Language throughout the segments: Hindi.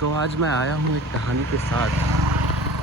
तो आज मैं आया हूँ एक कहानी के साथ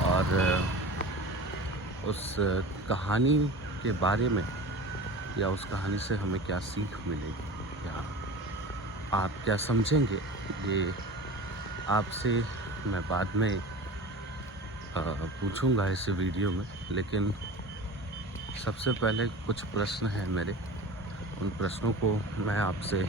और उस कहानी के बारे में या उस कहानी से हमें क्या सीख मिलेगी या आप क्या समझेंगे, ये आपसे मैं बाद में पूछूंगा इस वीडियो में। लेकिन सबसे पहले कुछ प्रश्न हैं मेरे, उन प्रश्नों को मैं आपसे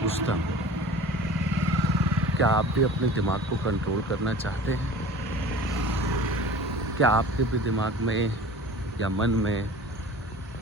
पूछता हूँ। क्या आप भी अपने दिमाग को कंट्रोल करना चाहते हैं? क्या आपके भी दिमाग में या मन में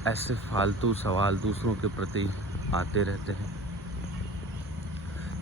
ऐसे फालतू सवाल दूसरों के प्रति आते रहते हैं?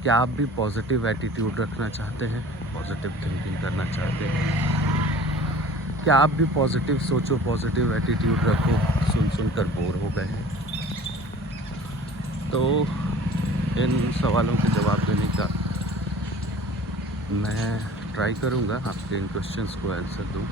क्या आप भी पॉजिटिव एटीट्यूड रखना चाहते हैं, पॉजिटिव थिंकिंग करना चाहते हैं? क्या आप भी पॉजिटिव सोचो, पॉजिटिव एटीट्यूड रखो, सुन कर बोर हो गए हैं? तो इन सवालों के जवाब देने का मैं ट्राई करूंगा, आपके इन क्वेश्चंस को आंसर दूं।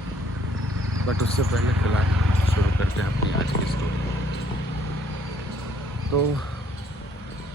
बट उससे पहले फ़िलहाल शुरू करते हैं अपनी आज की स्टोरी। तो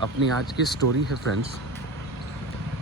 अपनी आज की स्टोरी है फ्रेंड्स,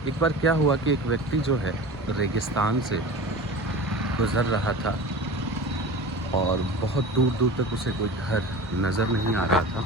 एक बार क्या हुआ कि एक व्यक्ति जो है रेगिस्तान से गुज़र रहा था और बहुत दूर दूर तक उसे कोई घर नज़र नहीं आ रहा था।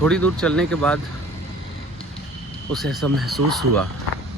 थोड़ी दूर चलने के बाद उसे ऐसा महसूस हुआ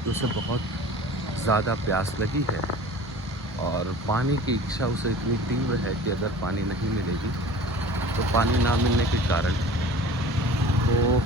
कि उसे बहुत ज़्यादा प्यास लगी है और पानी की इच्छा उसे इतनी तीव्र है कि अगर पानी नहीं मिलेगी तो पानी ना मिलने के कारण वो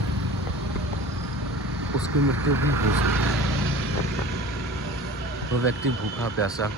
उसकी मृत्यु भी हो सकती है। वो व्यक्ति भूखा प्यासा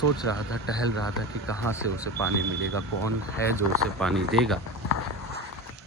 सोच रहा था, टहल रहा था कि कहाँ से उसे पानी मिलेगा, कौन है जो उसे पानी देगा।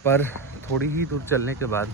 पर थोड़ी ही दूर चलने के बाद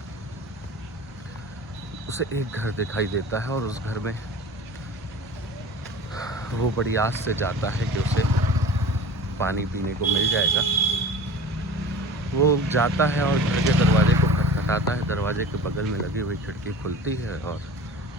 उसे एक घर दिखाई देता है और उस घर में वो बड़ी आस से जाता है कि उसे पानी पीने को मिल जाएगा। वो जाता है और घर के दरवाजे को खटखटाता है। दरवाजे के बगल में लगी हुई खिड़की खुलती है और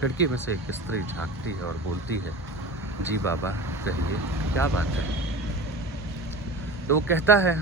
खिड़की में से एक स्त्री झांकती है और बोलती है, जी बाबा कहिए क्या बात है? तो वो कहता है,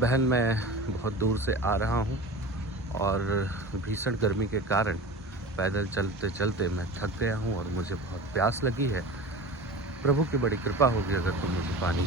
बहन मैं बहुत दूर से आ रहा हूँ और भीषण गर्मी के कारण पैदल चलते चलते मैं थक गया हूँ और मुझे बहुत प्यास लगी है। प्रभु की बड़ी कृपा होगी अगर तुम मुझे पानी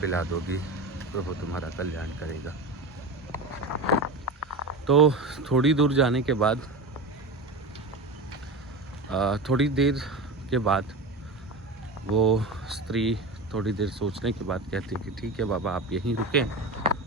पिला दोगी, प्रभु तुम्हारा कल्याण करेगा। तो थोड़ी दूर जाने के बाद थोड़ी देर के बाद वो स्त्री थोड़ी देर सोचने के बाद कहती कि ठीक है बाबा, आप यहीं रुकें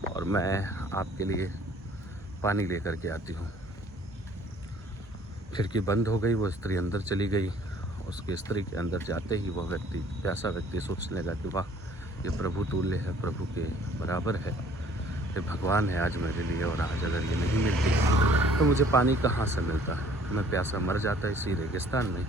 और मैं आपके लिए पानी लेकर के आती हूँ। खिड़की बंद हो गई, वो स्त्री अंदर चली गई। उसकी स्त्री के अंदर जाते ही वह व्यक्ति, प्यासा व्यक्ति सोचने लगा कि वाह, ये प्रभु तुल्य है, प्रभु के बराबर है, ये भगवान है आज मेरे लिए, और आज अगर ये नहीं मिलती तो मुझे पानी कहाँ से मिलता है? मैं प्यासा मर जाता इसी रेगिस्तान में,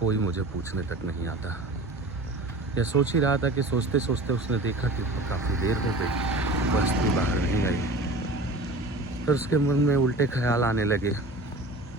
कोई मुझे पूछने तक नहीं आता। यह सोच ही रहा था कि सोचते सोचते उसने देखा कि काफ़ी देर हो गई, वह स्त्री बाहर नहीं आई। फिर उसके मन में उल्टे ख्याल आने लगे।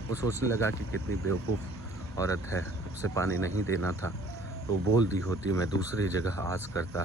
वो सोचने लगा कि कितनी बेवकूफ़ औरत है, उसे पानी नहीं देना था तो बोल दी होती, मैं दूसरी जगह आस करता,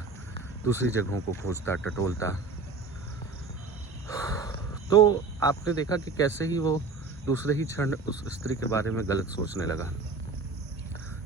दूसरी जगहों को खोजता टटोलता। तो आपने देखा कि कैसे ही वो दूसरे ही क्षण उस स्त्री के बारे में गलत सोचने लगा।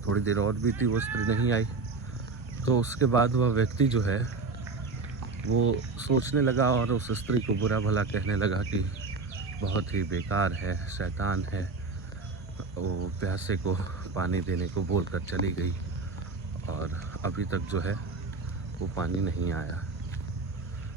थोड़ी देर और बीती, वो स्त्री नहीं आई। तो उसके बाद वह व्यक्ति जो है वो सोचने लगा और उस स्त्री को बुरा भला कहने लगा कि बहुत ही बेकार है, शैतान है, वो प्यासे को पानी देने को बोल कर चली गई और अभी तक जो है वो पानी नहीं आया।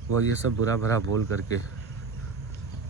वह ये सब बुरा भला बोल करके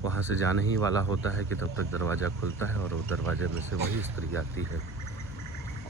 वहाँ से जाने ही वाला होता है कि तब तक दरवाज़ा खुलता है और वो दरवाजे में से वही स्त्री आती है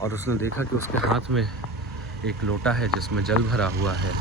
और उसने देखा कि उसके हाथ में एक लोटा है जिसमें जल भरा हुआ है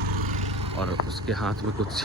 और उसके हाथ में कुछ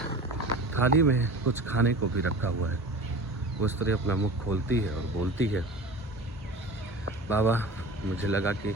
थाली में कुछ खाने को भी रखा हुआ है। वो स्त्री अपना मुख खोलती है और बोलती है, बाबा मुझे लगा कि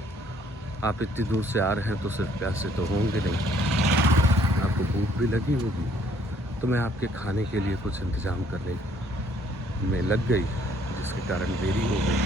आप इतनी दूर से आ रहे हैं तो सिर्फ प्यासे तो होंगे नहीं, आपको भूख भी लगी होगी, तो मैं आपके खाने के लिए कुछ इंतज़ाम करने में लग गई जिसके कारण देरी हो गई,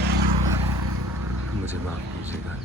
मुझे माफ़ कीजिएगा।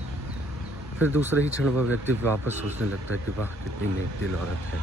फिर दूसरे ही क्षण वह व्यक्ति वापस सोचने लगता है कि वाह कितनी नेक दिल औरत है,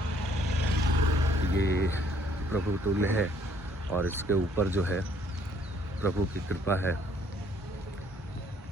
ये प्रभु तुल्य है और इसके ऊपर जो है प्रभु की कृपा है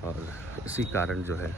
और इसी कारण जो है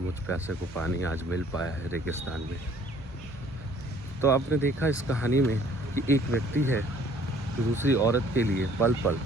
मुझ प्यासे को पानी आज मिल पाया है रेगिस्तान में। तो आपने देखा इस कहानी में कि एक व्यक्ति है जो दूसरी औरत के लिए पल पल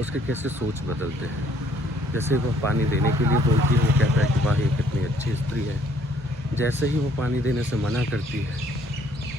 उसके कैसे सोच बदलते हैं। जैसे वो पानी देने के लिए बोलती है, वो कहता है कि वाह ये कितनी अच्छी स्त्री है। जैसे ही वो पानी देने से मना करती है,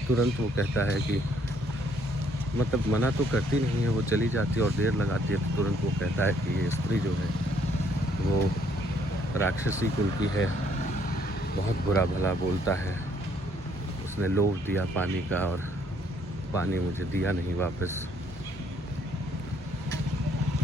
तुरंत वो कहता है कि मतलब मना तो करती नहीं है, वो चली जाती है और देर लगाती है, तो तुरंत वो कहता है कि ये स्त्री जो है वो राक्षसी कुल की है, बहुत बुरा भला बोलता है, उसने लोभ दिया पानी का और पानी मुझे दिया नहीं वापस।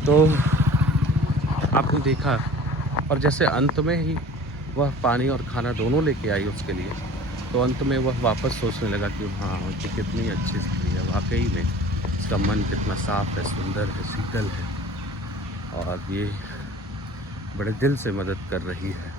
तो आपने देखा, और जैसे अंत में ही वह पानी और खाना दोनों लेके आई उसके लिए, तो अंत में वह वापस सोचने लगा कि हाँ ये कितनी अच्छी स्त्री है, वाकई में इसका मन कितना साफ है, सुंदर है, शीतल है और ये बड़े दिल से मदद कर रही है।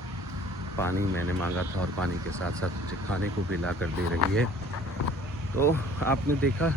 पानी मैंने मांगा था और पानी के साथ साथ मुझे खाने को भी ला कर दे रही है। तो आपने देखा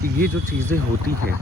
कि ये जो चीज़ें होती हैं,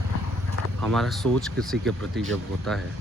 हमारा सोच किसी के प्रति जब होता है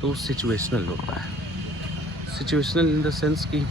तो सिचुएशनल होता है। सिचुएशनल इन द सेंस कि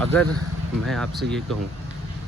अगर मैं आपसे ये कहूँ,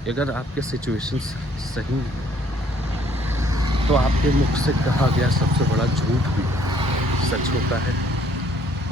अगर आपके सिचुएशंस सही तो आपके मुख से कहा गया सबसे बड़ा झूठ भी सच होता है।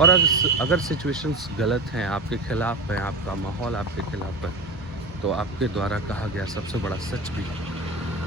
और अगर सिचुएशंस गलत हैं, आपके खिलाफ हैं, आपका माहौल आपके खिलाफ है, तो आपके द्वारा कहा गया सबसे बड़ा सच भी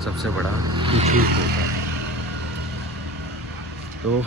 सबसे बड़ा झूठ होता है। तो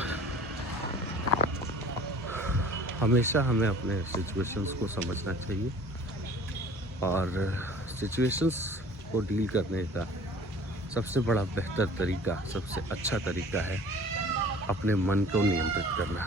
हमेशा हमें अपने सिचुएशंस को समझना चाहिए और सिचुएशंस को डील करने का सबसे बड़ा बेहतर तरीका, सबसे अच्छा तरीका है अपने मन को नियंत्रित करना।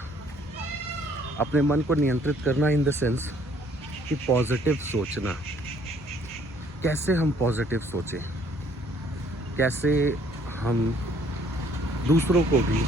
अपने मन को नियंत्रित करना इन द सेंस कि पॉजिटिव सोचना। कैसे हम पॉजिटिव सोचें, कैसे हम दूसरों को भी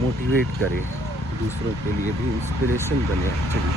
मोटिवेट करें, दूसरों के लिए भी इंस्पिरेशन बने एक्चुअली,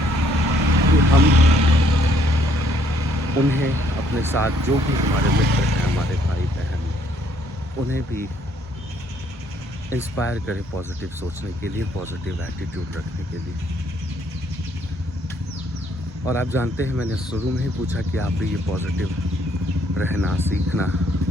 कि हम उन्हें अपने साथ जो भी हमारे मित्र हैं, हमारे भाई बहन, उन्हें भी इंस्पायर करें पॉजिटिव सोचने के लिए, पॉजिटिव एटीट्यूड रखने के लिए। और आप जानते हैं, मैंने शुरू में ही पूछा कि आप भी ये पॉजिटिव रहना सीखना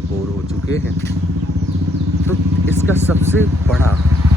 बोर हो चुके हैं, तो इसका सबसे बड़ा,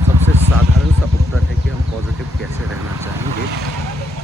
सबसे साधारण सा उत्तर है कि हम पॉजिटिव कैसे रहना चाहेंगे।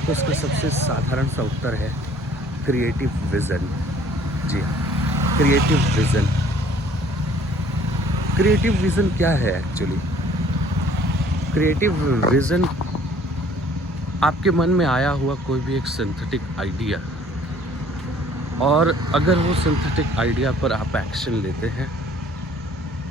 तो इसका सबसे साधारण सा उत्तर है क्रिएटिव विज़न। जी हाँ, क्रिएटिव विज़न। क्रिएटिव विज़न क्या है एक्चुअली? क्रिएटिव विज़न आपके मन में आया हुआ कोई भी एक सिंथेटिक आइडिया, और अगर वो सिंथेटिक आइडिया पर आप एक्शन लेते हैं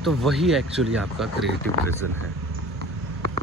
तो वही एक्चुअली आपका क्रिएटिव विज़न है।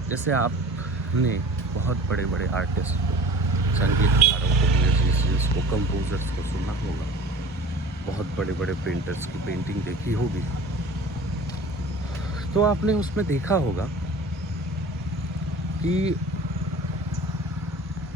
जैसे आपने बहुत बड़े बड़े आर्टिस्ट को, संगीतकारों को, म्यूजिशियंस को, कंपोजर्स को सुना होगा, बहुत बड़े बड़े पेंटर्स की पेंटिंग देखी होगी, तो आपने उसमें देखा होगा कि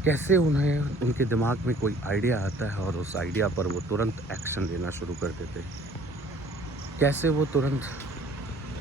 कैसे उन्हें, उनके दिमाग में कोई आइडिया आता है और उस आइडिया पर वो तुरंत एक्शन लेना शुरू कर देते हैं। कैसे वो तुरंत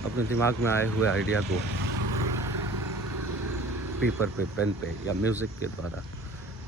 अपने दिमाग में आए हुए आइडिया को पेपर पे, पेन पे या म्यूज़िक के द्वारा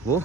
वो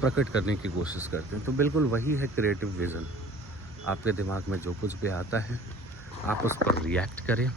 प्रकट करने की कोशिश करते हैं। तो बिल्कुल वही है क्रिएटिव विज़न। आपके दिमाग में जो कुछ भी आता है, आप उस पर रिएक्ट करें,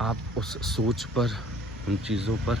आप उस सोच पर, उन चीज़ों पर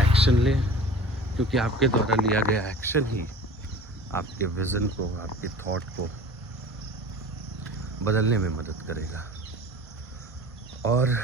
एक्शन लें, क्योंकि आपके द्वारा लिया गया एक्शन ही आपके विज़न को, आपके थॉट को बदलने में मदद करेगा। और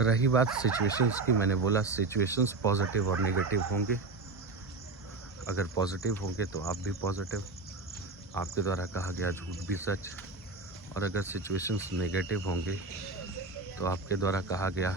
रही बात सिचुएशंस की, मैंने बोला सिचुएशंस पॉजिटिव और नेगेटिव होंगे। अगर पॉजिटिव होंगे तो आप भी पॉजिटिव, आपके द्वारा कहा गया झूठ भी सच, और अगर सिचुएशंस नेगेटिव होंगे तो आपके द्वारा कहा गया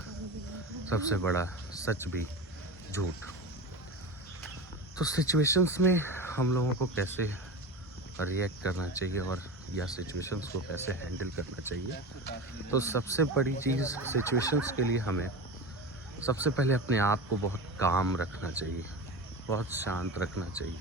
सबसे बड़ा सच भी झूठ। तो सिचुएशंस में हम लोगों को कैसे रिएक्ट करना चाहिए और या सिचुएशंस को कैसे हैंडल करना चाहिए, तो सबसे बड़ी चीज़ सिचुएशंस के लिए हमें सबसे पहले अपने आप को बहुत काम रखना चाहिए, बहुत शांत रखना चाहिए,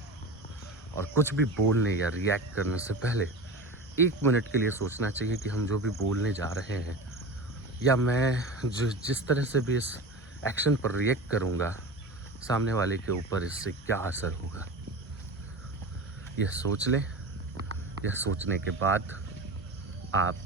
और कुछ भी बोलने या रिएक्ट करने से पहले 1 मिनट के लिए सोचना चाहिए कि हम जो भी बोलने जा रहे हैं या मैं जिस तरह से भी इस एक्शन पर रिएक्ट करूँगा, सामने वाले के ऊपर इससे क्या असर होगा। यह सोच लें। यह सोचने के बाद आप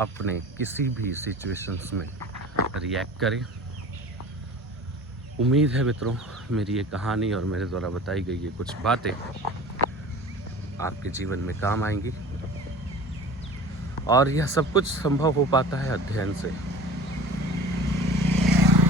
अपने किसी भी सिचुएशंस में रिएक्ट करें। उम्मीद है मित्रों, मेरी ये कहानी और मेरे द्वारा बताई गई ये कुछ बातें आपके जीवन में काम आएंगी। और यह सब कुछ संभव हो पाता है अध्ययन से।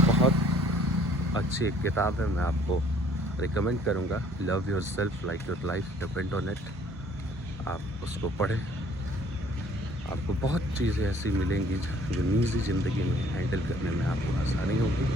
बहुत अच्छी एक किताब है, मैं आपको रिकमेंड करूँगा, love your self like your life depend on it. आप उसको पढ़ें, आपको बहुत चीज़ें ऐसी मिलेंगी जो निजी ज़िंदगी में हैंडल करने में आपको आसानी होगी।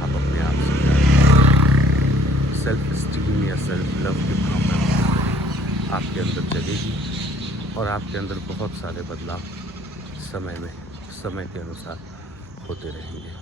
आप अपने आप से सेल्फ स्टीम या सेल्फ लव की भावना आपके अंदर जगेगी और आपके अंदर बहुत सारे बदलाव समय के अनुसार होते रहेंगे।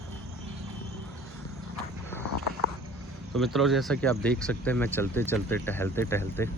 तो मित्रों, जैसा कि आप देख सकते हैं, मैं चलते चलते टहलते टहलते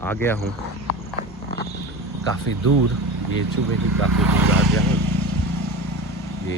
आ गया हूँ काफ़ी दूर। BHU में ही काफ़ी दूर आ गया हूँ। ये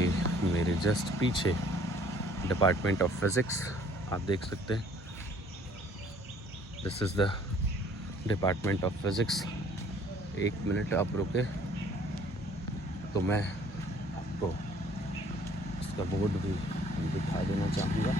मेरे जस्ट पीछे डिपार्टमेंट ऑफ फिज़िक्स आप देख सकते हैं। This is the department of physics. 1 minute आप रुके तो मैं आपको इसका बोर्ड भी दिखा देना चाहूँगा।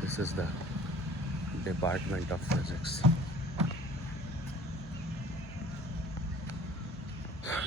This is the department of physics.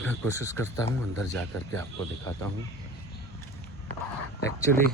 मैं कोशिश करता हूँ अंदर जा कर के आपको दिखाता हूँ। एक्चुअली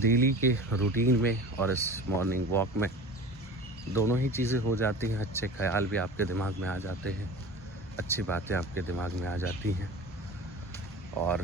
डेली के रूटीन में और इस मॉर्निंग वॉक में दोनों ही चीज़ें हो जाती हैं। अच्छे ख्याल भी आपके दिमाग में आ जाते हैं, अच्छी बातें आपके दिमाग में आ जाती हैं। और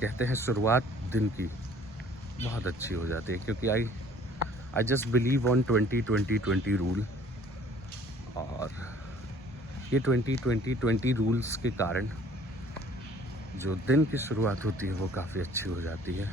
कहते हैं शुरुआत दिन की बहुत अच्छी हो जाती है, क्योंकि I just believe on 20-20-20 rule. और ये 20-20-20 रूल्स के कारण जो दिन की शुरुआत होती है वो काफ़ी अच्छी हो जाती है।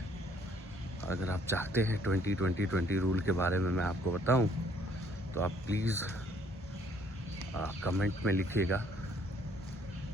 अगर आप चाहते हैं 20-20-20 रूल के बारे में मैं आपको बताऊं, तो आप प्लीज़ कमेंट में लिखिएगा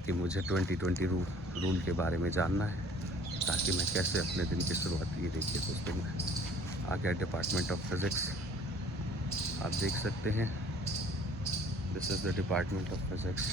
कि मुझे 20-20 रूल के बारे में जानना है, ताकि मैं कैसे अपने दिन की शुरुआत। ये देखिए दोस्तों, मैं आ गया डिपार्टमेंट ऑफ फिज़िक्स। आप देख सकते हैं, this is the department of physics,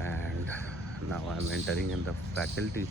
and now I am entering in the faculty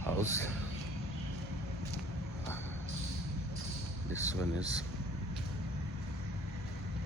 house. This one is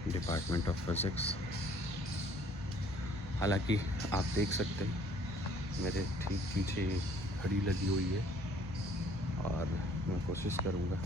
department of physics. हालांकि आप देख सकते हैं मेरे ठीक पीछे घड़ी लगी हुई है और मैं कोशिश करूँगा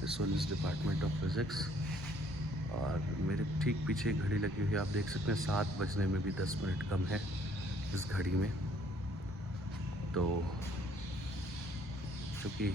this one is department of physics. और मेरे ठीक पीछे घड़ी लगी हुई है, आप देख सकते हैं 7 बजने में भी 10 मिनट कम है इस घड़ी में। तो क्योंकि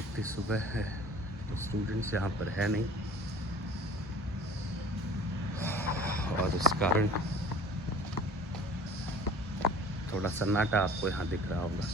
इतनी सुबह है तो स्टूडेंट्स यहाँ पर है नहीं, और इस कारण थोड़ा सन्नाटा आपको यहाँ दिख रहा होगा,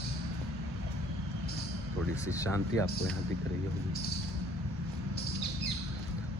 थोड़ी सी शांति आपको यहाँ दिख रही होगी।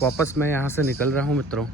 वापस मैं यहाँ से निकल रहा हूँ मित्रों।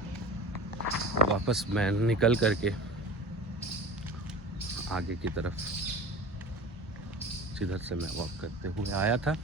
वापस मैं निकल करके आगे की तरफ, जिधर से मैं वॉक करते हुए आया था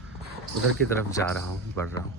उधर की तरफ जा रहा हूँ, बढ़ रहा हूँ।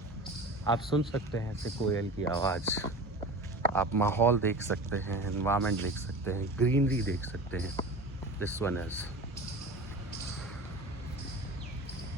आप सुन सकते हैं ऐसे कोयल की आवाज़, आप माहौल देख सकते हैं, एनवायरनमेंट देख सकते हैं, ग्रीनरी देख सकते हैं। This one is.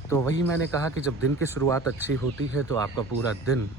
तो वही मैंने कहा कि जब दिन की शुरुआत अच्छी होती है तो आपका पूरा दिन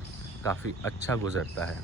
काफ़ी अच्छा गुजरता है।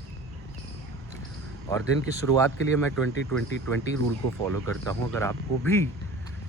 और दिन की शुरुआत के लिए मैं 20-20-20 रूल को फॉलो करता हूँ। अगर आपको भी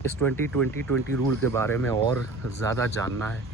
इस 20-20-20 रूल के बारे में और ज़्यादा जानना है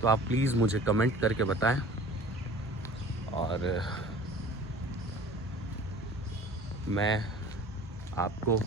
तो आप प्लीज़ मुझे कमेंट करके बताएं, और मैं आपको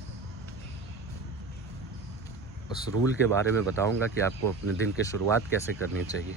उस रूल के बारे में बताऊंगा कि आपको अपने दिन की शुरुआत कैसे करनी चाहिए।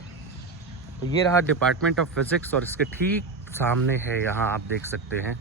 तो ये रहा डिपार्टमेंट ऑफ फिज़िक्स, और इसके ठीक सामने है, यहाँ आप देख सकते हैं,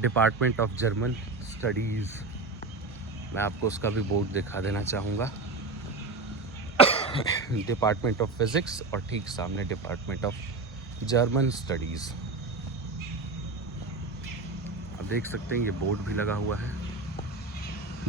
डिपार्टमेंट ऑफ जर्मन स्टडीज़। मैं आपको उसका भी बोर्ड दिखा देना चाहूँगा। डिपार्टमेंट ऑफ फिज़िक्स और ठीक सामने डिपार्टमेंट ऑफ जर्मन स्टडीज़। आप देख सकते हैं ये बोर्ड भी लगा हुआ है,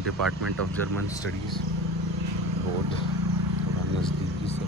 department of German studies board. थोड़ा नज़दीकी से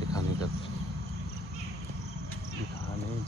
दिखाने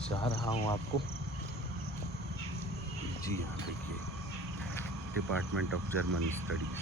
जा रहा हूँ आपको। जी हाँ, देखिए डिपार्टमेंट ऑफ जर्मन स्टडीज़,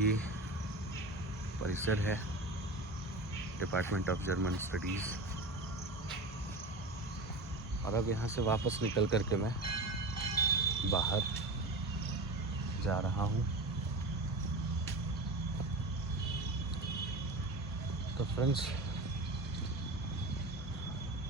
ये परिसर है डिपार्टमेंट ऑफ जर्मन स्टडीज़। और अब यहाँ से वापस निकल करके मैं बाहर जा रहा हूँ। तो फ्रेंड्स,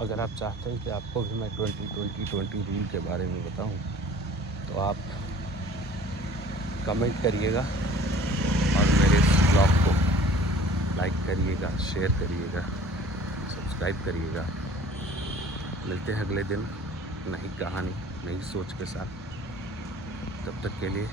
अगर आप चाहते हैं कि आपको भी मैं 20-20-20 रूल के बारे में बताऊं, तो आप कमेंट करिएगा और मेरे इस ब्लॉग को लाइक करिएगा, शेयर करिएगा, सब्सक्राइब करिएगा। मिलते हैं अगले दिन नई कहानी, नई सोच के साथ। तब तक के लिए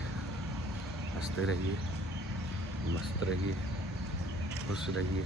हंसते रहिए, मस्त रहिए, खुश रहिए,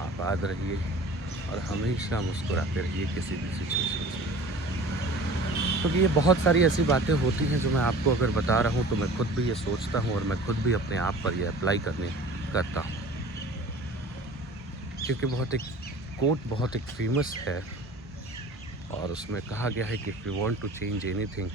आबाद रहिए और हमेशा मुस्कुराते रहिए किसी भी सिचुएशन से। क्योंकि ये बहुत सारी ऐसी बातें होती हैं जो मैं आपको अगर बता रहा हूँ तो मैं खुद भी ये सोचता हूँ और मैं खुद भी अपने आप पर ये अप्लाई करता हूँ। क्योंकि कोट बहुत एक फेमस है और उसमें कहा गया है कि if you want to change anything,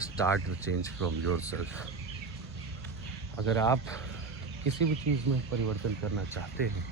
start the change from yourself. अगर आप किसी भी चीज़ में परिवर्तन करना चाहते हैं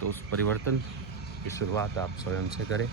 तो उस परिवर्तन की शुरुआत आप स्वयं से करें।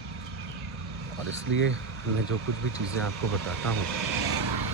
और इसलिए मैं जो कुछ भी चीज़ें आपको बताता हूँ,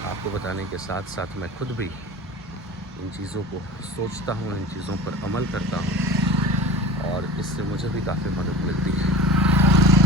आपको बताने के साथ साथ मैं खुद भी इन चीज़ों को सोचता हूँ, इन चीज़ों पर अमल करता हूँ और इससे मुझे भी काफ़ी मदद मिलती है।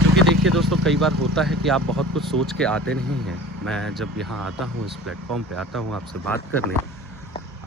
क्योंकि देखिए दोस्तों, कई बार होता है कि आप बहुत कुछ सोच के आते नहीं हैं। मैं जब यहाँ आता हूँ, इस प्लेटफॉर्म पे आता हूँ आपसे बात करने,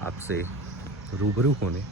आपसे रूबरू होने,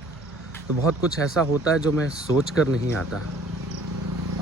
तो बहुत कुछ ऐसा होता है जो मैं सोच कर नहीं आता।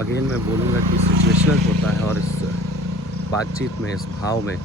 अगेन मैं बोलूँगा कि सिचुएशनल होता है और इस बातचीत में, इस भाव में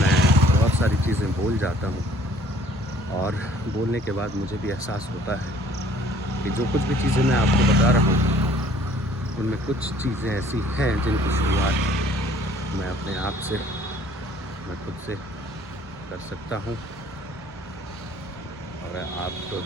मैं बहुत सारी चीज़ें बोल जाता हूँ और बोलने के बाद मुझे भी एहसास होता है कि जो कुछ भी चीज़ें मैं आपको बता रहा हूँ उनमें कुछ चीज़ें ऐसी हैं जिनकी शुरुआत मैं अपने आप से, मैं खुद से कर सकता हूँ। और आप तो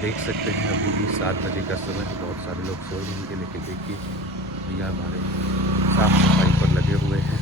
देख सकते हैं अभी भी 7 बजे का समय है, बहुत सारे लोग सो रहेंगे, लेकिन देखिए भैया हमारे साफ सफाई पर लगे हुए हैं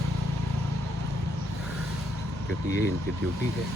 क्योंकि ये इनकी ड्यूटी है।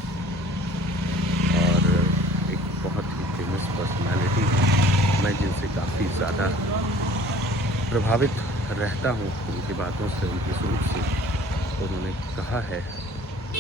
और एक बहुत ही फेमस पर्सनालिटी है, मैं जिनसे काफ़ी ज़्यादा प्रभावित रहता हूँ उनकी बातों से, उनकी सोच से। तो उन्होंने कहा है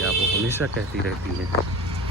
या वो हमेशा कहती रहती हैं,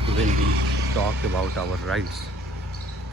when we talk about our rights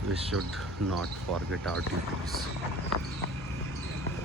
we should not forget our duties.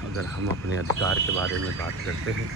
अगर हम अपने अधिकार के बारे में बात करते हैं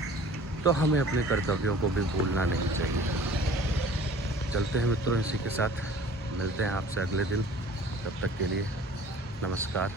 तो हमें अपने कर्तव्यों को भी भूलना नहीं चाहिए। चलते हैं मित्रों, इसी के साथ मिलते हैं आपसे अगले दिन। तब तक के लिए नमस्कार।